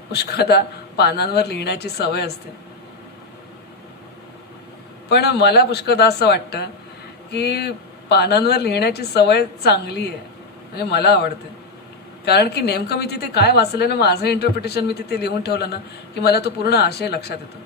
पुष्कळदा पानांवर लिहिण्याची सवय असते, पण मला पुष्कळदा असं वाटतं की पानांवर लिहिण्याची सवय चांगली आहे, म्हणजे मला आवडते. कारण की नेमकं मी तिथे काय वाचलेलं, माझं इंटरप्रिटेशन मी तिथे लिहून ठेवलं ना की मला तो पूर्ण आशय लक्षात येतो.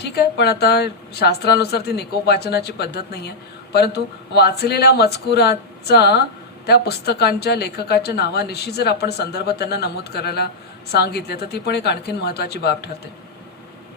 ठीक आहे, पण आता शास्त्रानुसार ती निकोप वाचनाची पद्धत नाही आहे, परंतु वाचलेल्या मजकुराचा त्या पुस्तकांच्या लेखकाच्या नावानिशी जर आपण संदर्भ त्यांना नमूद करायला सांगितले तर ती पण एक आणखीन महत्त्वाची बाब ठरते.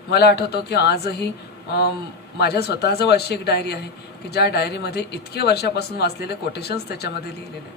मला आठवतो की आजही माझ्या स्वतःजवळ अशी एक डायरी आहे की ज्या डायरीमध्ये इतके वर्षापासून वाचलेले कोटेशन्स त्याच्यामध्ये लिहिलेले,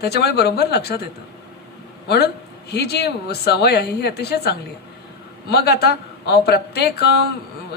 त्याच्यामुळे बरोबर लक्षात येतं. म्हणून ही जी सवय आहे ही अतिशय चांगली आहे. मग आता प्रत्येक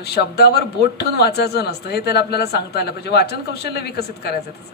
शब्दावर बोट ठेवून वाचायचं नसतं, हे त्याला आपल्याला सांगता आलं पाहिजे. वाचन कौशल्य विकसित करायचं त्याचं.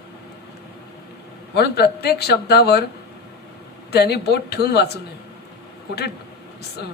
म्हणून प्रत्येक शब्दावर त्यांनी बोट ठेवून वाचू नये. कुठे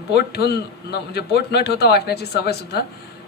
बोट ठेवून म्हणजे बोट न ठेवता वाचण्याची सवय सुद्धा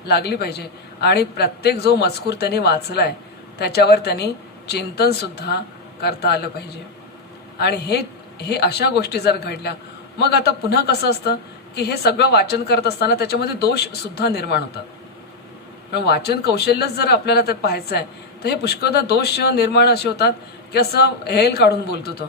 लागली पाहिजे. आणि प्रत्येक जो मजकूर त्यांनी वाचलाय त्याच्यावर त्यांनी चिंतनसुद्धा करता आलं पाहिजे. आणि हे अशा गोष्टी जर घडल्या, मग आता पुन्हा कसं असतं की हे सगळं वाचन करत असताना त्याच्यामध्ये दोषसुद्धा निर्माण होतात. पण वाचन कौशल्यच जर आपल्याला ते पाहायचं आहे तर हे पुष्कळदा दोष निर्माण असे होतात की असं हेल काढून बोलतो तो,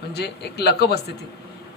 म्हणजे एक लकब असते ती,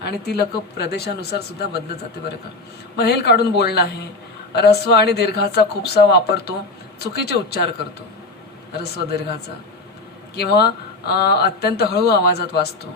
आणि ती लकब प्रदेशानुसार सुद्धा बदलत जाते बरं का. मग हेल काढून बोलणं आहे, ऱ्हस्व आणि दीर्घाचा खूपसा वापरतो, चुकीचे उच्चार करतो ऱ्हस्व दीर्घाचा, किंवा अत्यंत हळू आवाजात वाचतो,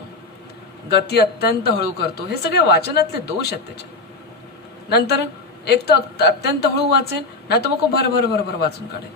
गती अत्यंत हळू करतो. हे सगळे वाचनातले दोष आहेत त्याच्यात. नंतर एक तर अत्यंत हळू वाचेल, नाही तर मग खूप भरभर वाचून काढेल.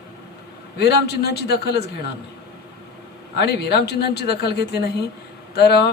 विरामचिन्हांची दखलच घेणार नाही, आणि विरामचिन्हांची दखल घेतली नाही तर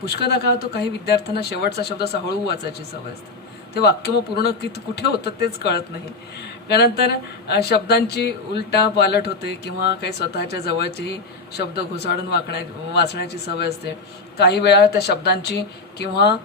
पुष्कळदा काय होतं, काही विद्यार्थ्यांना शेवटचा शब्द असा हळू वाचायची सवय असते. ते वाक्य मग पूर्ण कुठे होतं तेच कळत नाही. त्यानंतर शब्दांची उलटा पालट होते, किंवा काही स्वतःच्या जवळचेही शब्द घुसाडून वाचण्याची सवय असते. काही वेळा त्या शब्दांची किंवा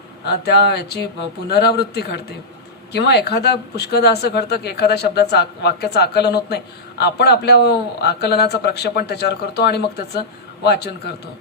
याची पुनरावृत्ती घडते, किंवा एखादा पुष्कळदा असं घडतं की एखाद्या शब्दाचं वाक्याचं आकलन होत नाही, आपण आपल्या आकलनाचं प्रक्षेपण त्याच्यावर करतो आणि मग त्याचं वाचन करतो.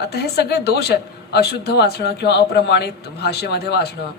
आता हे सगळे दोष आहेत. अशुद्ध वाचणं किंवा अप्रमाणित भाषेमध्ये वाचणं,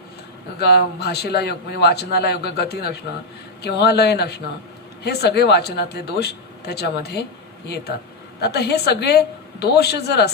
भाषेला म्हणजे वाचनाला योग्य गती नसणं किंवा लय नसणं, हे सगळे वाचनातले दोष त्याच्यामध्ये येतात. आता हे सगळे दोष जर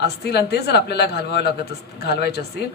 असतील आणि ते जर आपल्याला घालवायचे असतील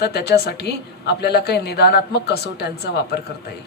तर त्याच्यासाठी आपल्याला काही निदानात्मक कसोट्यांचा वापर करता येईल.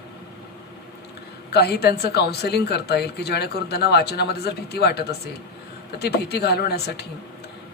काही त्यांचं काउन्सिलिंग करता येईल की जेणेकरून त्यांना वाचनामध्ये जर भीती वाटत असेल तर ती भीती घालवण्यासाठी.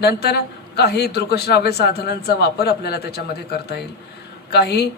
नंतर काही दृकश्राव्य साधनांचा वापर आपल्याला त्याच्यामध्ये करता येईल. काही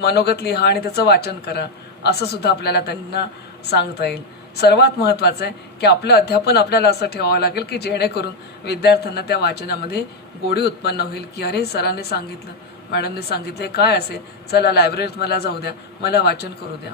मनोगत लिहा आणि त्याचं वाचन करा, असं सुद्धा आपल्याला त्यांना सांगता येईल. सर्वात महत्त्वाचं आहे की आपलं अध्यापन आपल्याला असं ठेवावं लागेल की जेणेकरून विद्यार्थ्यांना त्या वाचनामध्ये गोडी उत्पन्न होईल की अरे सरांनी सांगितलं, मॅडमने सांगितले, काय असेल, चला लायब्ररीत मला जाऊ द्या, मला वाचन करू द्या.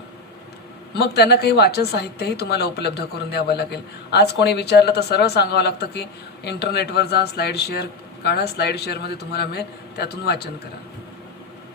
मग त्यांना काही वाचन साहित्यही तुम्हाला उपलब्ध करून द्यावं लागेल. आज कोणी विचारलं तर सरळ सांगावं लागतं की इंटरनेटवर जा, स्लाईड शेअर काढा, स्लाईड शेअरमध्ये तुम्हाला मिळेल, त्यातून वाचन करा.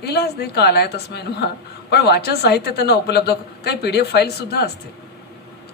इलाज नाही, कालाय तस्मै नमः. पण वाचन साहित्य त्यांना उपलब्ध, काही PDF फाईलसुद्धा असते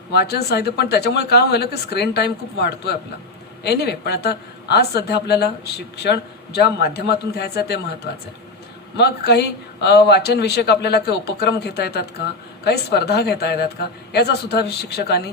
वाचन साहित्य. पण त्याच्यामुळे काय व्हायला की स्क्रीन टाईम खूप वाढतोय आपला. एनिवे, पण आता आज सध्या आपल्याला शिक्षण ज्या माध्यमातून घ्यायचं आहे ते महत्त्वाचं आहे. मग काही वाचनविषयक आपल्याला काही उपक्रम घेता येतात का, काही स्पर्धा घेता येतात का, याचा सुद्धा शिक्षकांनी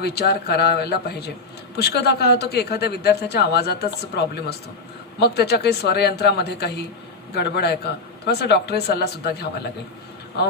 विचार करायला पाहिजे. पुष्कळदा काय होतं की एखाद्या विद्यार्थ्याच्या आवाजातच प्रॉब्लेम असतो, मग त्याच्या काही स्वरयंत्रामध्ये काही गडबड आहे का, थोडासा डॉक्टरी सल्लासुद्धा घ्यावा लागेल.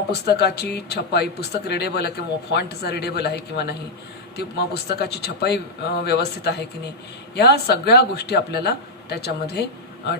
पुस्तकाची छपाई, पुस्तक रिडेबल आहे किंवा फॉन्टचा रिडेबल आहे किंवा नाही, ती पुस्तकाची छपाई व्यवस्थित आहे की नाही, या सगळ्या गोष्टी आपल्याला त्याच्यामध्ये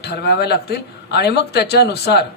ठरवाव्या लागतील. आणि मग त्याच्यानुसार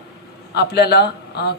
आपल्याला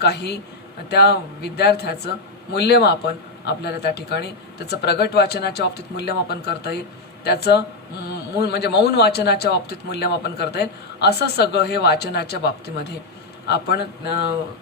काही त्या विद्यार्थ्याचं मूल्यमापन आपल्याला त्या ठिकाणी, त्याचं प्रगट वाचनाच्या बाबतीत मूल्यमापन करता येईल, त्याचं म्हणजे मौन वाचनाच्या बाबतीत मूल्यमापन करता येईल. असं सगळं हे वाचनाच्या बाबतीमध्ये आपण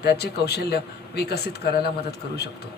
त्याचे कौशल्य विकसित करायला मदत करू शकतो.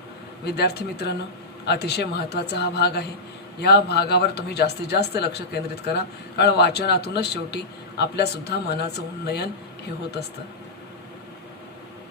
विद्यार्थी मित्रांनो, अतिशय महत्त्वाचा हा भाग आहे. या भागावर तुम्ही जास्तीत जास्त लक्ष केंद्रित करा, कारण वाचनातूनच शेवटी आपल्यासुद्धा मनाचं उन्नयन हे होत असतं.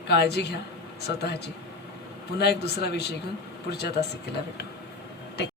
काळजी घ्या स्वतःची. पुन्हा एक दुसरा विषय घेऊन पुढच्या तासिकेला भेटू.